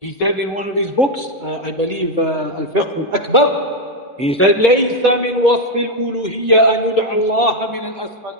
He said in one of his books, I believe Al-Fiqh Al-Akbar, he said, لَيْسَ مِنْ وَصْفِ الْأُلُوهِيَّةِ أَنْ يُدْعَ اللَّهَ مِنَ الْأَسْفَلِ.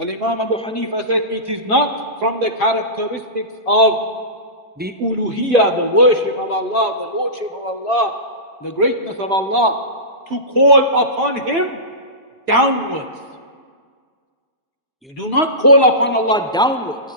Imām Abu Hanifa said, it is not from the characteristics of the uluhiyyah, the worship of Allah, the lordship of Allah, the greatness of Allah, to call upon Him downwards. You do not call upon Allah downwards.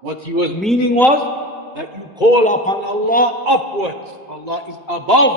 What he was meaning was that you call upon Allah upwards. Allah is above.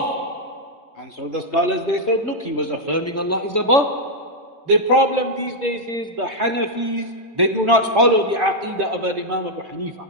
And so the scholars, they said, look, he was affirming Allah is above. The problem these days is the Hanafis, they do not follow the Aqidah of Imām Abu Hanifa.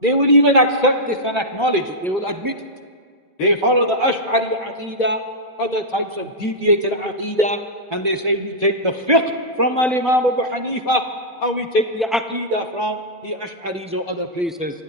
They would even accept this and acknowledge it. They would admit it. They follow the Ash'ari Aqidah, other types of deviated Aqidah, and they say we take the fiqh from Imām Abu Hanifa, and we take the Aqidah from the Ash'aris or other places.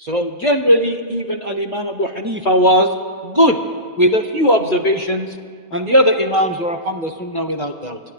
So generally, even Imām Abu Hanifa was good, with a few observations, and the other Imams were upon the Sunnah without doubt.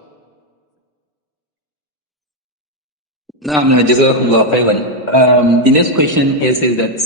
Jazakallah khairan. The next question here says that,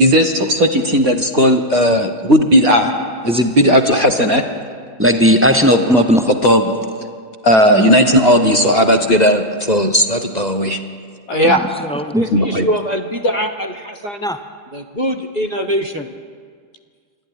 is there such a thing that is called good bid'ah? Is it bid'ah to hasanah? Like the action of Umar ibn Khattab, uniting all the Sahaba together for Salatul Tarawih. Yeah, so this issue of al-bid'ah al-hasanah, the good innovation.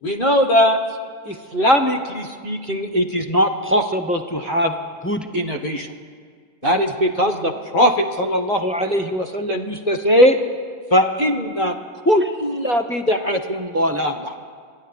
We know that Islamically speaking, it is not possible to have good innovation. That is because the Prophet ﷺ used to say, فَإِنَّ كُلَّ بِدْعَةٍ ضَلَالَةٍ.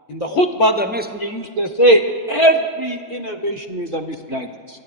In the khutbah, the Messenger used to say, every innovation is a misguidance.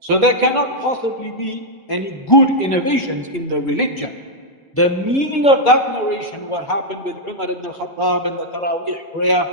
So there cannot possibly be any good innovations in the religion. The meaning of that narration, what happened with Umar ibn al-Khattab and the Taraweeh prayer,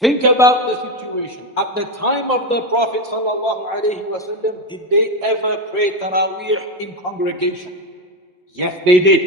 think about the situation. At the time of the Prophet ﷺ, did they ever pray Taraweeh in congregation? Yes, they did.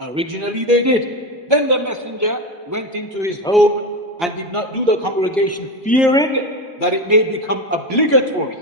Originally they did. Then the Messenger went into his home and did not do the congregation, fearing that it may become obligatory.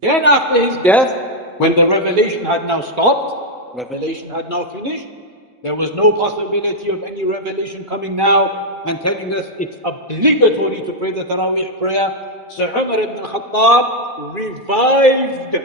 Then after his death, when the revelation had now stopped, revelation had now finished, there was no possibility of any revelation coming now and telling us it's obligatory to pray the Taraweeh prayer. So Umar ibn Khattab revived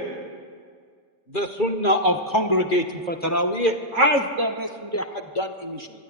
the Sunnah of congregating for Taraweeh as the Messenger had done initially.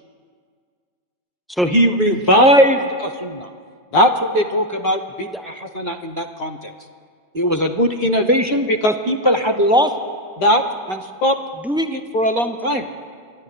So he revived a Sunnah. That's what they talk about bid'ah hasanah in that context. It was a good innovation because people had lost that and stopped doing it for a long time.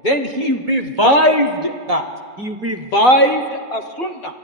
Then he revived that. He revived a Sunnah.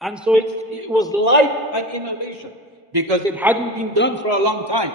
And so it was like an innovation because it hadn't been done for a long time.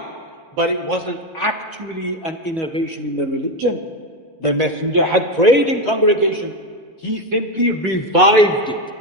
But it wasn't actually an innovation in the religion. The Messenger had prayed in congregation. He simply revived it.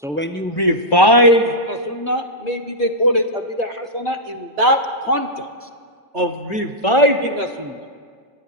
So when you revive a Sunnah, maybe they call it a bid'ah hasanah in that context of reviving a Sunnah.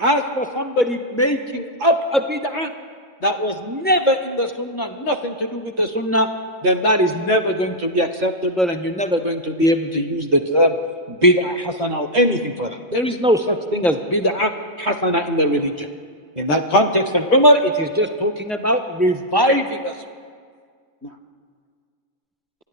As for somebody making up a bid'ah that was never in the Sunnah, nothing to do with the Sunnah, then that is never going to be acceptable and you're never going to be able to use the term bid'ah hasanah or anything for that. There is no such thing as bid'ah hasanah in the religion. In that context of Umar, it is just talking about reviving a Sunnah.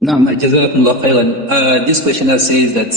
Jazakumullah khairan. This questioner says that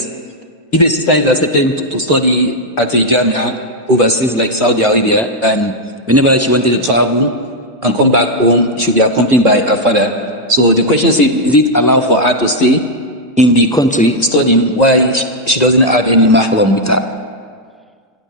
if a sister is accepted to study at a Jamia overseas like Saudi Arabia, and whenever she wanted to travel and come back home, she would be accompanied by her father. So the question is it allowed for her to stay in the country studying while she doesn't have any mahram with her?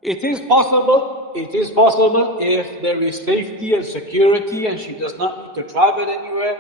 It is possible. It is possible if there is safety and security and she does not need to travel anywhere.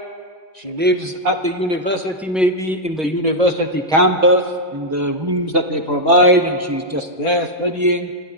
She lives at the university, maybe in the university campus, in the rooms that they provide, and she's just there studying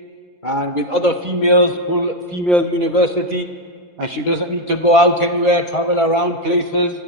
with other females, full female university, and she doesn't need to go out anywhere, travel around places,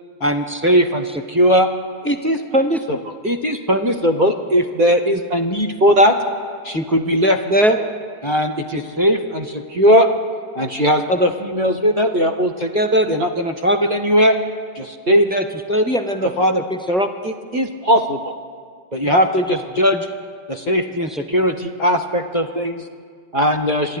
and safe and secure. It is permissible. It is permissible if there is a need for that. She could be left there, and it is safe and secure, and she has other females with her. They are all together. They're not going to travel anywhere. Just stay there to study, and then the father picks her up. It is possible, but you have to just judge the safety and security aspect of things. And she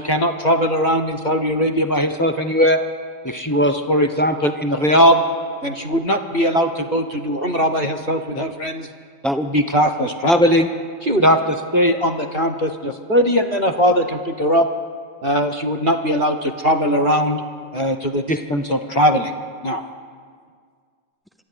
cannot travel around in Saudi Arabia by herself anywhere. If she was, for example, in Riyadh, then she would not be allowed to go to do Umrah by herself with her friends. That would be classed as traveling. She would have to stay on the campus, just study, and then her father can pick her up. She would not be allowed to travel around to the distance of traveling. Now,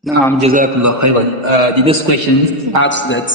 Jazakallah khairan. The next question asks that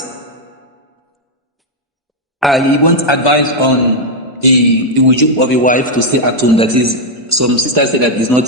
he wants advice on the wujub of a wife to stay at home. That is, some sisters say that it's not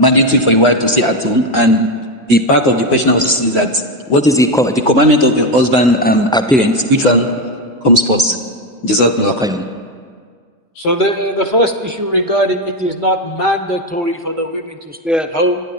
mandatory for a wife to stay at home, and the part of the question also is that what is the commandment of the husband and her parents? Which one comes first? Jazakallah khairan. So the first issue regarding it is not mandatory for the women to stay at home.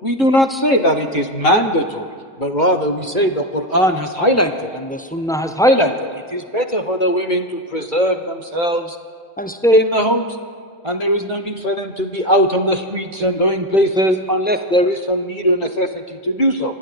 We do not say that it is mandatory, but rather we say the Quran has highlighted and the Sunnah has highlighted. It is better for the women to preserve themselves and stay in the homes, and there is no need for them to be out on the streets and going places unless there is some need or necessity to do so.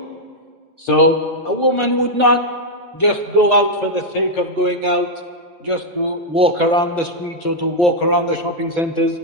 So a woman would not just go out for the sake of going out, just to walk around the streets or to walk around the shopping centers.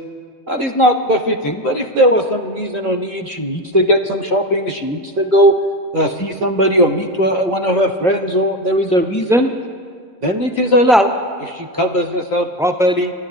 That is not befitting. But if there was some reason or need, she needs to get some shopping, she needs to go see somebody or meet one of her friends, or there is a reason, then it is allowed. If she covers herself properly,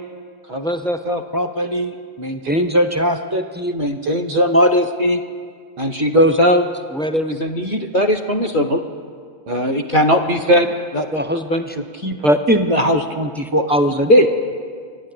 maintains her chastity, maintains her modesty, and she goes out where there is a need, that is permissible. It cannot be said that the husband should keep her in the house 24 hours a day.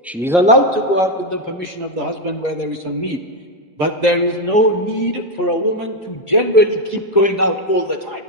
She is allowed to go out with the permission of the husband where there is some need. But there is no need for a woman to generally keep going out all the time.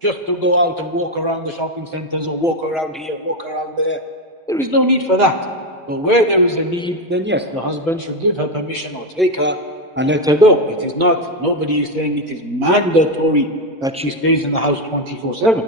Just to go out and walk around the shopping centers or walk around here, walk around there. There is no need for that. But where there is a need, then yes, the husband should give her permission or take her and let her go. It is not, nobody is saying it is mandatory that she stays in the house 24/7.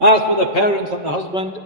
As for the parents and the husband,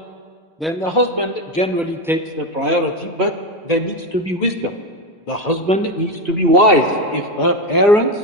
then the husband generally takes the priority, but there needs to be wisdom. The husband needs to be wise. If her parents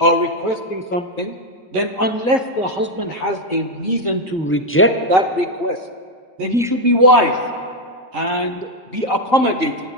are requesting something, then unless the husband has a reason to reject that request, then he should be wise and be accommodating.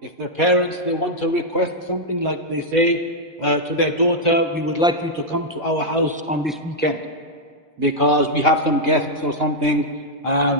If the parents, they want to request something, like they say to their daughter, we would like you to come to our house on this weekend because we have some guests or something,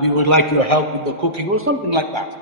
we would like your help with the cooking or something like that.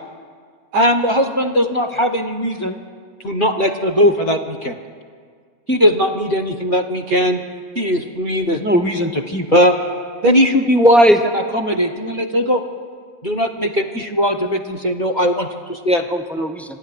And the husband does not have any reason to not let her go for that weekend. He does not need anything that weekend, he is free, there's no reason to keep her. Then he should be wise and accommodating and let her go. Do not make an issue out of it and say, no, I want you to stay at home for no reason.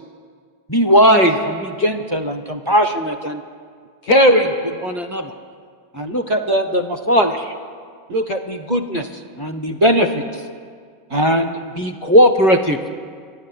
Be wise and be gentle and compassionate and caring with one another. And look at the masalih. Look at the goodness and the benefits and be cooperative.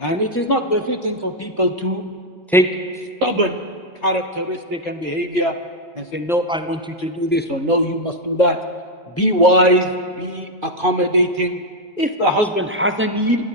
And it is not befitting for people to take stubborn characteristic and behavior and say, no, I want you to do this, or no, you must do that. Be wise, be accommodating. If the husband has a need,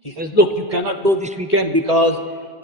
he says, look, you cannot go this weekend because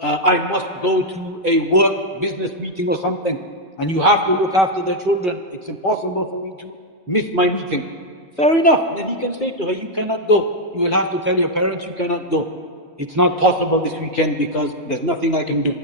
I must go to a work business meeting or something, and you have to look after the children. It's impossible for me to miss my meeting. Fair enough. Then he can say to her, you cannot go. You will have to tell your parents you cannot go. It's not possible this weekend because there's nothing I can do.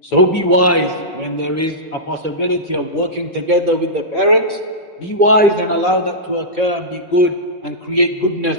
So be wise when there is a possibility of working together with the parents. Be wise and allow that to occur and be good and create goodness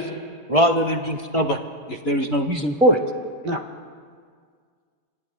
rather than being stubborn. if there is no reason for it. Now,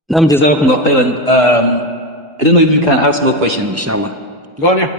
Jazakumullah khairan. I don't know if you can ask more questions, inshallah. go on here.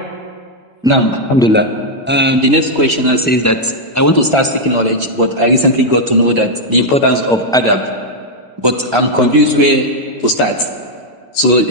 Alhamdulillah. The next questioner says that I want to start seeking knowledge, but I recently got to know that the importance of adab, but I'm confused where to start. So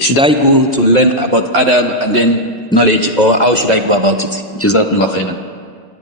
should I go to learn about adab and then knowledge, or how should I go about it? Jazakumullah khairan.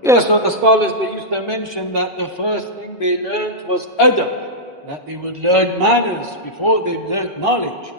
Yes, so the scholars, they used to mention that the first thing they learned was adab, that they would learn manners before they learned knowledge.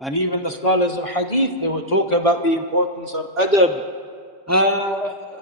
And even the scholars of hadith, they would talk about the importance of adab.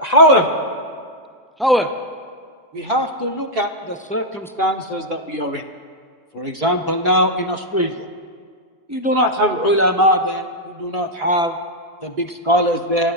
However, we have to look at the circumstances that we are in. For example, now in Australia, you do not have ulama there, you do not have the big scholars there.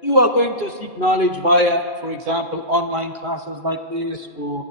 You are going to seek knowledge via, for example, online classes like this, or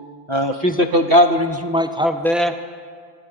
physical gatherings you might have there.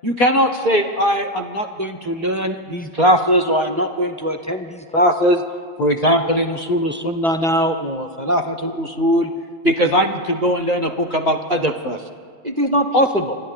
You cannot say, I am not going to learn these classes, or I'm not going to attend these classes, for example, in Uṣūlu Sunnah now, or Uṣūlu, because I need to go and learn a book about adab first. It is not possible.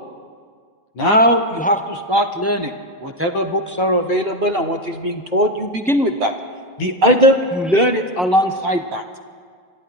Now you have to start learning. Whatever books are available and what is being taught, you begin with that. The adab, you learn it alongside that.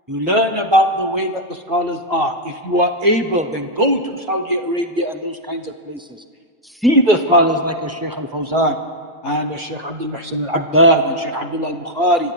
You learn about the way that the scholars are. If you are able, then go to Saudi Arabia and those kinds of places. See the scholars like Shaykh al-Fawzan and Shaykh Abdul Muhsin al-Abbad and Shaykh Abdullah al-Bukhari.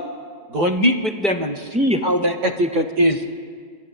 Go and meet with them and see how their etiquette is.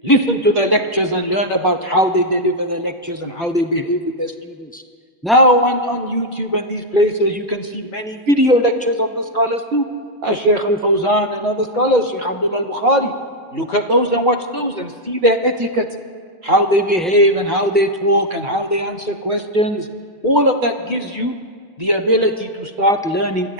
Listen to the lectures and learn about how they deliver the lectures and how they behave with their students. Now on YouTube and these places, you can see many video lectures of the scholars too. Shaykh al-Fawzan and other scholars, Shaykh Abdullah al-Bukhari. Look at those and watch those and see their etiquette, how they behave and how they talk and how they answer questions. All of that gives you the ability to start learning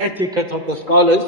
etiquette of the scholars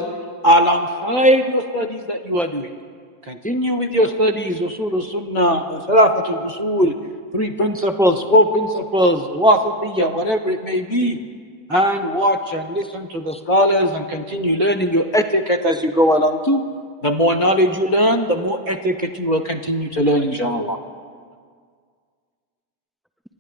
alongside your studies that you are doing. Continue with your studies, Uṣūlu Sunnah, Uṣūl, 3 principles, 4 principles, Wasatiyya, whatever it may be, and watch and listen to the scholars and continue learning your etiquette as you go along too. The more knowledge you learn, the more etiquette you will continue to learn, inshallah.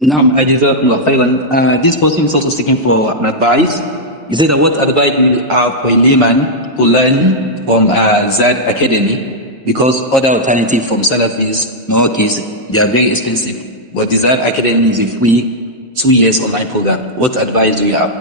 Jazakumullah khairan. This person is also seeking for an advice. He said that what advice do you have for a layman to learn from Zad Academy? Because other alternatives from Salafis, Marokkis, they are very expensive. But the Zad Academy is a free 2 years online program. What advice do you have?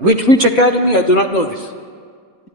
Which academy? I do not know this.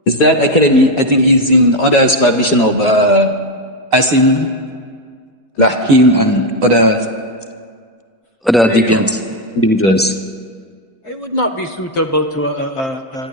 Zad Academy, I think, is in other establishment of Asim, Lahkim, and other different individuals. It would not be suitable to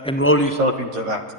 enroll yourself into that.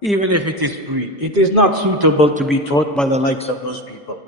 Even if it is free, it is not suitable to be taught by the likes of those people.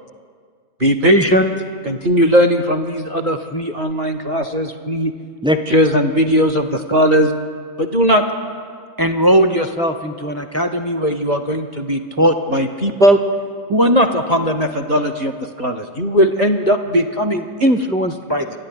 Be patient, continue learning from these other free online classes, free lectures and videos of the scholars, but do not enroll yourself into an academy where you are going to be taught by people who are not upon the methodology of the scholars. You will end up becoming influenced by them.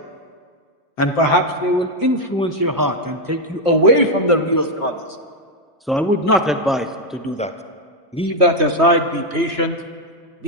And perhaps they will influence your heart and take you away from the real scholars. So I would not advise to do that. Leave that aside, be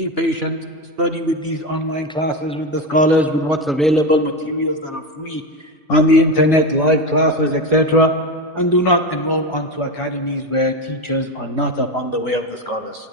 patient, study with these online classes, with the scholars, with what's available, materials that are free on the internet, live classes, etc. And do not enroll onto academies where teachers are not upon the way of the scholars.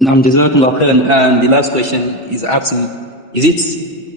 Jazakumullah khairan. And the last question is asking, is it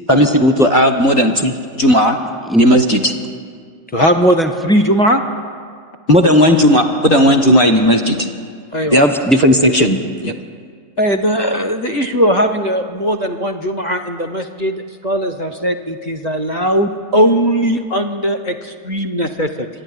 permissible to have more than 2 Jum'ah in a masjid? To have more than 3 Jum'ah? More than one Jum'ah in a masjid. They have different sections. Yep. The issue of having more than 1 Jum'ah in the masjid, scholars have said it is allowed only under extreme necessity.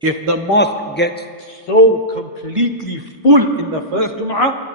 If the mosque gets so completely full in the first Jum'ah,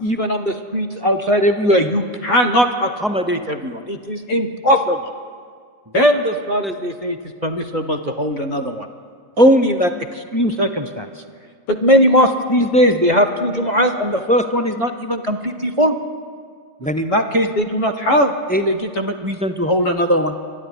even on the streets outside everywhere, you cannot accommodate everyone. It is impossible. Then the scholars, they say it is permissible to hold another one. Only in that extreme circumstance. But many mosques these days, they have 2 Jum'ahs and the first one is not even completely full. Then in that case, they do not have a legitimate reason to hold another one.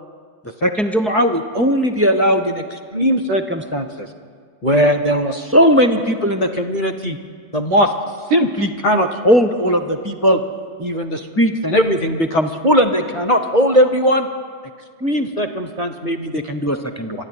The second Jum'ah will only be allowed in extreme circumstances, where there are so many people in the community, the mosque simply cannot hold all of the people, even the streets and everything becomes full and they cannot hold everyone, extreme circumstance, maybe they can do a second one.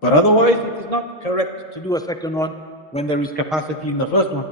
But otherwise, it is not correct to do a second one when there is capacity in the first one.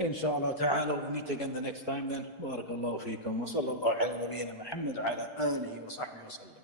Inshallah ta'ala, we'll meet again the next time then. BārakaLlāhu fīkum wa sallallahu ala nabiyyina Muhammad wa ala alihi wa sahbihi wa sallam.